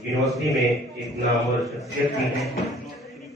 University में एक नामवर शख्सियत भी है।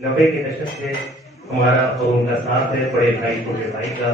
90 के दशक से हमारा और उनका साथ है, बड़े भाई छोटे भाई का।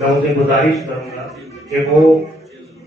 मैं उनसे गुजारिश करूंगा कि वो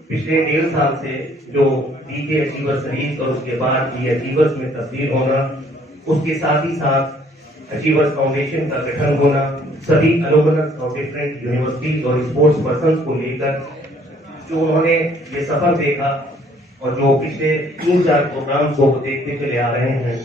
पिछले 1.5 साल से जो डीके अचीवर सीरीज और उसके बाद डी अचीवर्स में तब्दील होना, उसके साथ ही साथ अचीवर्स फाउंडेशन का गठन होना, सभी अलुमनस और डिफरेंट यूनिवर्सिटीज और स्पोर्ट्स पर्सन को लेकर जो उन्होंने ये सफर देखा और जो पिछले 3-4 प्रोग्राम को देखते चले आ रहे हैं,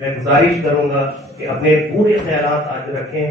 मैं गुजारिश करूंगा कि अपने पूरे ख्यालात आज रखें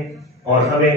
और हमें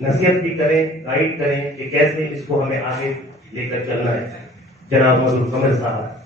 नसीहत भी करें, गाइड करें कि कैसे इसको हमें आगे लेकर चलना है। जनाब मजूर कमर साहब,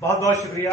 बहुत बहुत शुक्रिया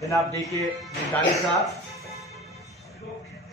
जनाब डीके निकाली साहब।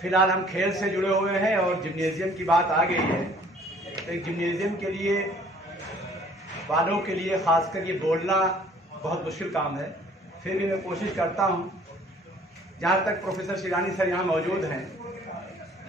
फिलहाल हम खेल से जुड़े हुए हैं और जिम्नेजियम की बात आ गई है, तो एक जिम्नेजियम के लिए वालों के लिए खासकर ये बोलना बहुत मुश्किल काम है। फिर भी मैं कोशिश करता हूँ, जहाँ तक प्रोफेसर शिरानी सर यहाँ मौजूद हैं,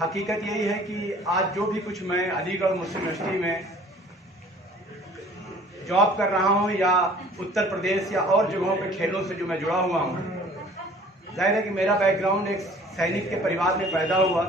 हकीकत यही है कि आज जो भी कुछ मैं अलीगढ़ मुस्लिम यूनिवर्सिटी में जॉब कर रहा हूँ या उत्तर प्रदेश या और जगहों पे खेलों से जो मैं जुड़ा हुआ हूँ, जाहिर है कि मेरा बैकग्राउंड एक सैनिक के परिवार में पैदा हुआ।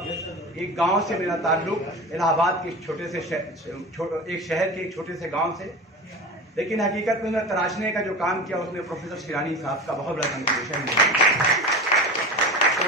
एक गांव से मेरा ताल्लुक, इलाहाबाद के एक छोटे से शहर के एक छोटे से गांव से। लेकिन हकीकत में मैं तराशने का जो काम किया उसमें प्रोफेसर शिरानी साहब का बहुत बड़ा कंट्रीब्यूशन है। तो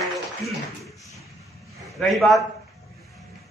रही बात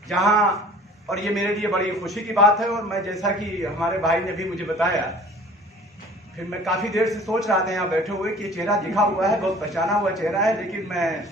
जहाँ, और ये मेरे लिए बड़ी खुशी की बात है, और मैं जैसा कि हमारे भाई ने भी मुझे बताया, फिर मैं काफ़ी देर से सोच रहा था यहाँ बैठे हुए कि चेहरा दिखा हुआ है, बहुत पहचाना हुआ चेहरा है, लेकिन मैं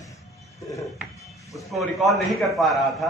उसको रिकॉल नहीं कर पा रहा था।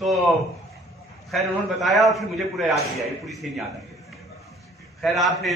तो खैर उन्होंने बताया और फिर मुझे पूरा याद किया, ये पूरी सीन याद है। खैर आपने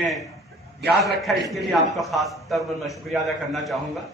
याद रखा, इसके लिए आपका खास तौर पर मैं शुक्रिया अदा करना चाहूँगा।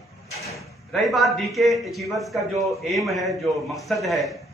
रही बात डीके अचीवर्स का जो एम है, जो मकसद है,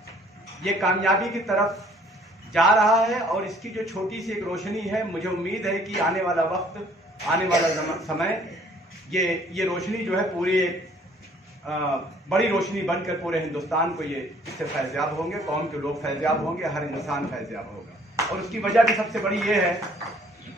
ये कामयाबी की तरफ जा रहा है और इसकी जो छोटी सी एक रोशनी है, मुझे उम्मीद है कि आने वाला वक्त, आने वाला समय ये रोशनी जो है पूरी एक बड़ी रोशनी बनकर पूरे हिंदुस्तान को ये इससे फैज़याब होंगे, कौम के लोग फैज़याब होंगे, हर इंसान फैज़याब होगा। और उसकी वजह भी सबसे बड़ी ये है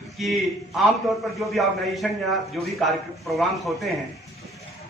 कि आमतौर पर जो भी ऑर्गेनाइजेशन या जो भी प्रोग्राम्स होते हैं,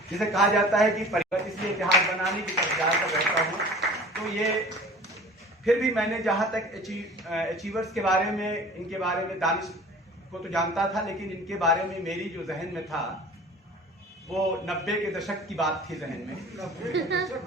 जिसे कहा जाता है कि परिवर्तन, इसलिए इतिहास बनाने की तैयार कर बैठा हूँ, तो ये फिर भी मैंने जहाँ तक अचीवर्स के बारे में, इनके बारे में दानिश को तो जानता था, लेकिन इनके बारे में मेरी जो जहन में था वो 90 के दशक की बात थी जहन में।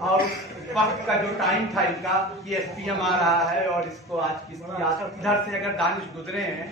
और वक्त का जो टाइम था इनका, ये एसपीएम आ रहा है और इसको आज इधर से अगर दानिश गुजरे हैं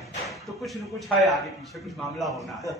तो कुछ न कुछ है, आगे पीछे कुछ मामला होना है।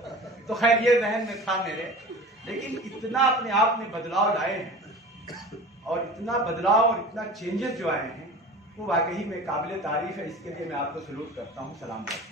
तो खैर ये जहन में था मेरे, लेकिन इतना अपने आप में बदलाव लाए हैं और इतना बदलाव और इतना चेंजेस जो आए हैं, वो वाकई में काबिल तारीफ है। इसके लिए मैं आपको सलूट करता हूँ, सलाम करता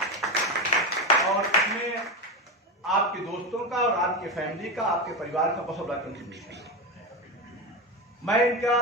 हूँ। और इसमें आपके दोस्तों का और आपके फैमिली का, आपके परिवार का बहुत बड़ा कंट्रीब्यूशन है। मैं इनका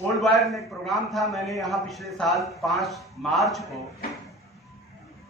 ओल्ड वायर में एक प्रोग्राम था, मैंने यहाँ पिछले साल 5 मार्च को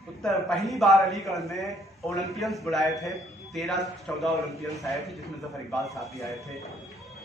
पहली बार अलीगढ़ में ओलंपियंस बुलाए थे। 13-14 ओलंपियंस आए थे, जिसमें जफर इकबाल साहब भी आए थे,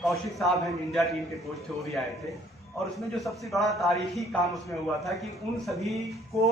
कौशिक साहब हैं इंडिया टीम के कोच थे, वो भी आए थे। और उसमें जो सबसे बड़ा तारीखी काम उसमें हुआ था कि उन सभी को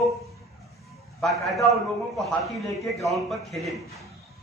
बाकायदा उन लोगों को हॉकी लेके ग्राउंड पर खेले।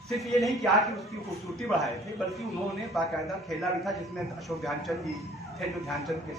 सिर्फ ये नहीं किया कि उसकी खूबसूरती बढ़ाए थे, बल्कि उन्होंने बाकायदा खेला भी था, जिसमें अशोक ध्यानचंद जी थे, जो ध्यानचंद के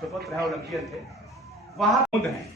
सुपुत्र हैं, ओलंपियन थे। वहाँ बूंद हैं,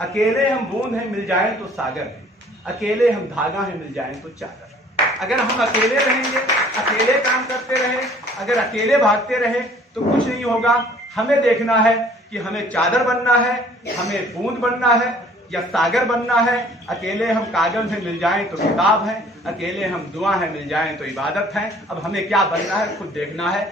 अकेले हम बूंद हैं, मिल जाएं तो सागर है, अकेले हम धागा हैं, मिल जाएं तो चादर। अगर हम अकेले रहेंगे, अकेले काम करते रहे, अगर अकेले भागते रहे तो कुछ नहीं होगा। हमें देखना है कि हमें चादर बनना है, हमें बूंद बनना है या सागर बनना है। अकेले हम कागज हैं, मिल जाएं तो किताब है, अकेले हम दुआ हैं, मिल जाएं तो इबादत है। अब हमें क्या बनना है खुद देखना है।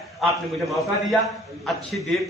आपने मुझे मौका दिया,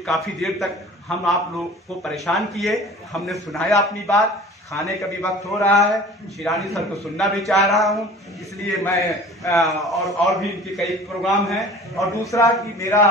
काफ़ी देर तक हम आप लोग को परेशान किए, हमने सुनाया अपनी बात। खाने का भी वक्त हो रहा है, शिरानी सर को सुनना भी चाह रहा हूँ, इसलिए मैं और भी इनके कई प्रोग्राम हैं। और दूसरा कि मेरा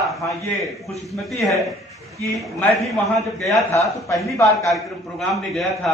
ये खुशकिस्मती है कि मैं भी वहाँ जब गया था तो पहली बार कार्यक्रम प्रोग्राम में गया था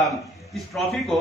इस ट्रॉफी को,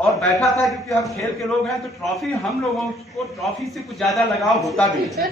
और बैठा था क्योंकि हम खेल के लोग हैं, तो ट्रॉफी हम लोगों को ट्रॉफी से कुछ ज्यादा लगाव होता भी है।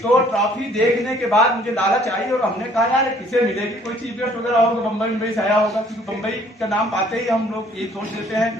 तो ट्रॉफी देखने के बाद मुझे लालच आई और हमने कहा यार किसे मिलेगी, कोई चीफ गेस्ट वगैरह होगा, मुंबई से आया होगा, क्योंकि मुंबई का नाम पाते ही हम लोग ये सोच लेते हैं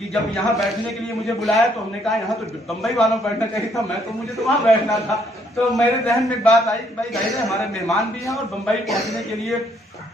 कि जब यहाँ बैठने के लिए मुझे बुलाया तो हमने कहा यहाँ तो बम्बई वालों को बैठना चाहिए था, मुझे तो वहाँ बैठना था। तो मेरे जहन में एक बात आई कि भाई जाहिर है हमारे मेहमान भी हैं और बम्बई पहुँचने के लिए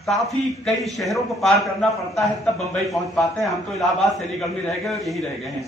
काफी कई शहरों को पार करना पड़ता है तब बम्बई पहुँच पाते हैं। हम तो इलाहाबाद सलीगढ़ में रह गए और यही रह गए हैं।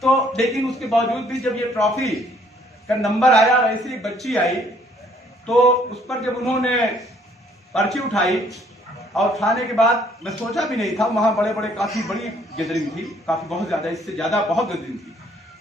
तो लेकिन उसके बावजूद भी जब ये ट्रॉफी का नंबर आया, वैसे एक बच्ची आई तो उस पर जब उन्होंने पर्ची उठाई और उठाने के बाद मैं सोचा भी नहीं था, वहाँ बड़े बड़े काफी बड़ी गैदरिंग थी, काफी बहुत ज्यादा, इससे ज्यादा बहुत गैदरिंग थी।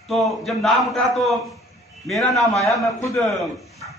तो जब नाम उठा तो मेरा नाम आया, मैं खुद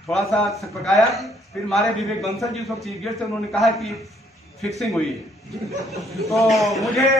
थोड़ा सा सकपकाया। फिर हमारे विवेक बंसल जी उस वक्त चीफ गेस्ट थे, उन्होंने कहा कि फिक्सिंग हुई है। तो मुझे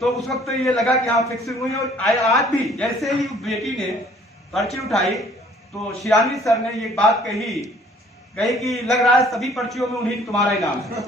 तो उस वक्त ये लगा कि हाँ फिक्सिंग हुई। और आज भी जैसे ही बेटी ने पर्ची उठाई तो शिरानी सर ने ये बात कही कि लग रहा है सभी पर्चियों में उन्हीं तुम्हारा ही नाम है।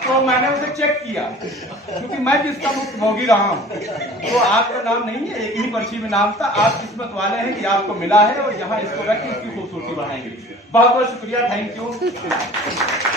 तो मैंने उसे चेक किया क्योंकि मैं भी इसका मुक्त भोगी रहा हूँ। तो आपका नाम नहीं है, एक ही पर्ची में नाम था। आप किस्मत वाले हैं कि आपको मिला है और यहाँ इसको रख के इसकी खूबसूरती बढ़ाएंगे। बहुत बहुत शुक्रिया, थैंक यू।